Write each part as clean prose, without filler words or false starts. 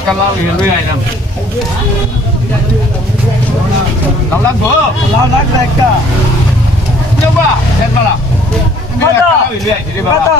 একটা লাউ লই আইলাম লাউ লাগবো লাউ লাগবে একটা নেবা একবালা কত লই আইছি রে বাবা কত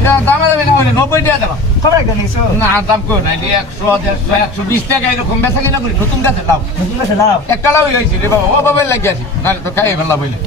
এটা দাম দেবে না হলে 90 টাকা দাও সবাই জানিছো না দাম কই না 100 120 টাকা এরকম বেচা কিনা করি নতুন গাছে লাউ বুঝতে পারছ লাউ একটা লাউ লইছি রে বাবা ও বাবা লাগি আছে নালে তো খাই ফেলা বইলে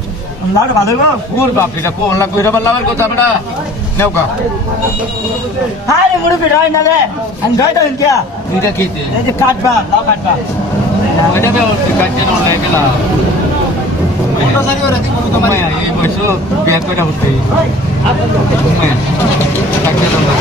লাউটা ভালো গো ওর বাপ এটা কোন লাগ কইরা লাউয়ের কথা বেটা নেও কা আরে মুড়ি বিড়াই না রে আমি গাইটা ইন্ডিয়া এটা কিতে এই যে কাটবা লাউ কাটবা এটা বে ওর কাটতে না লাগলা কত সারি ওরে দিবো তোমার এই বয়সো বিয়া কইরা হচ্ছে কাটতে না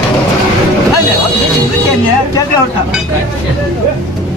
আরে ওই কেন কেন হতা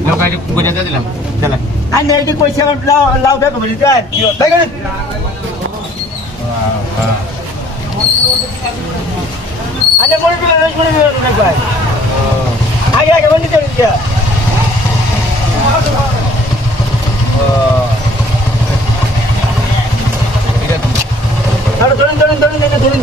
নেও কাটি বুঝা দিলাম চল আমি এই যে কইছে লাউ লাউ দেখো বলি তাই দেখেন আরে মুড়ি বিড়াই ভাই আগে আগে বলি তো ইন্ডিয়া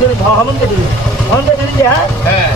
ধরুন হমনকে ধরুন হ্যাঁ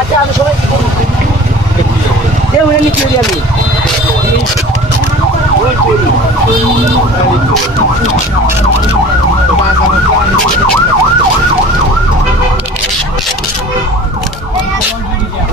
আচ্ছা আমি সবাই কেউ এনে চলি আমি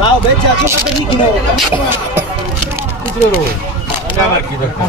লাউ বেচে আছো কত কি কিনো কিছু রো আবার কি দরকার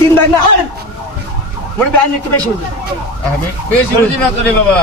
তিন ভাগ না আর মনে প্যান একটু বেশি আমি বেশি বুঝি না তোরে বাবা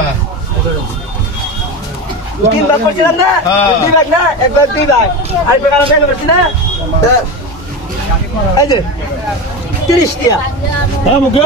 তিন ভাগ করছিলাম না দুই ভাগ না এক ভাগ দুই ভাগ আর বেকার ব্যাগ করছি না এই যে 30 টাকা হ্যাঁ মুখে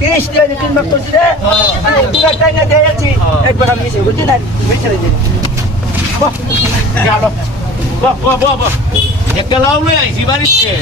30 টাকা তিন ভাগ করছি রে দুই ভাগ টাকা দিয়ে যাচ্ছি এক ভাগ আমি মিশে বুঝছি না মিশে রে বাহ গেল বাবা একটা লাউ লই আইছি বাড়িতে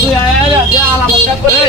তুই আয়া যা আলামতটা করে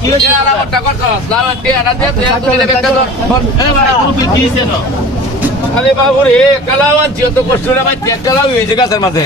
কি হইছে আলামতটা করছ লাউ টিয়াটা দে তুই বেটা ধর এ ভাই গ্রুপে দিছে না আরে বাবু রে কালাও আনছি তো কষ্ট রে ভাই একটা লাউ হইছে গাছের মাঝে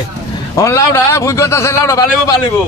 অন লাউডা ভুই করতেছে লাউডা বালিবো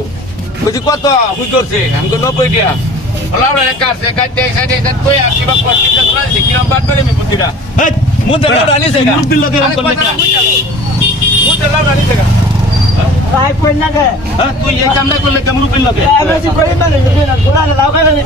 বুঝি কত ভুই করছে আমাকে 90 টাকা লাউডা কাটছে কাটতে সাইডে তুই আর কিবা করছিস না কিরম বাদ করে আমি বুদ্ধিটা এই মুদ্রা লাউডা নিছে গ্রুপের লোকের করলে মুদ্রা লাউডা নিছে ভাই কই না রে তুই এই কামটা করলে কেমন রূপের লাগে আমি যে করি মানে গোলা লাউ খাই মানে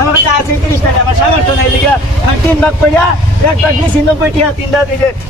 আমার কাছে আছে 30 টাকা আমার সামর্থ্য নাই লিগা আমি তিন ভাগ কইরা এক ভাগ নিছি 90 টাকা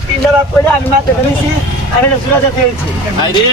তিনটা ভাগ কইরা আমি মাত্র নিছি আমি না সুরাজা দিয়েছি আরে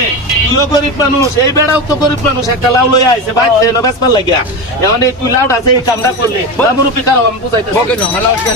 তুইও গরিব মানুষ এই বেড়াও তো গরিব মানুষ একটা লাউ লই আইছে বাইতে এলো বেসপার লাগিয়া এখন এই তুই লাউটা আছে এই কামটা করলে বাবুর পিতার আমি বুঝাইতেছি ওকে না লাউ কেন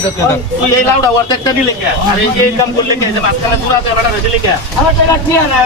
তুই এই লাউটা অর্ধেকটা দিলে কে আর এই কাম করলে কে যে মাঝখানে সুরাতে বেড়া রইলে কে আমার টাকা নিয়া না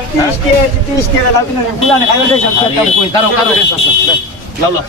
30 টাকা লাউ কিনে বুলানে খাইবে দেই সব কই কারো লাউ লাউ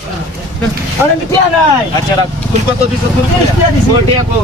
আরে আমি টিয়া নাই আচ্ছা রাখ তুই কত দিছ তুই 30 টাকা দিছি কোটিয়া কো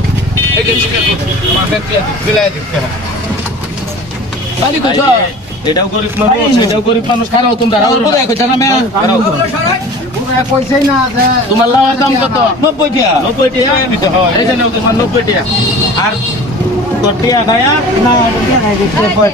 এই যে চিকেন আমার ব্যক্তি দিলাই দিতে বালি কই এটাও গরিব মানুষ খারাও তোমরা রাও কোথায় কইছ না মে কইছই না যে তোমার লাউয়ের দাম কত 90 টাকা 90 টাকা এই যে নাও তোমার 90 টাকা আর তোটিয়া ভাইয়া না টিয়া নাই দেখতে পয়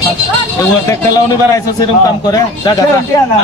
এই অর্ধেকটা লাউ নিবার আইছো সেরকম কাম করে জায়গা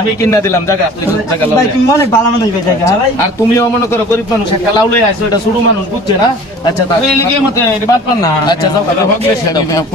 আমি কিনা দিলাম জায়গা জায়গা লাউ ভাই তুমি অনেক ভালো মানুষ বেচা হ্যাঁ ভাই আর তুমিও মনে করো গরিব মানুষ একটা লাউ লই আইছো এটা ছোট মানুষ বুঝছে না আচ্ছা তা এই লিগে মতে বাদ পান না আচ্ছা যাও কথা হগলে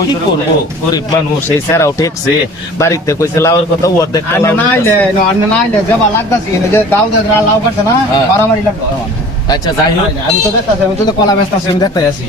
কি করবো গরিব মানুষ এই সেরাও ঠেকছে বাড়িতে কইছে লাউর কথা অর্ধেকটা লাউ নাইলে যাবা লাগতাছি যে দাও দে লাউ কাটছে না মারামারি লাগতো আচ্ছা যাই হোক আমি তো দেখতাছি আমি তো কলা বেচতাছি আমি দেখতাই আছি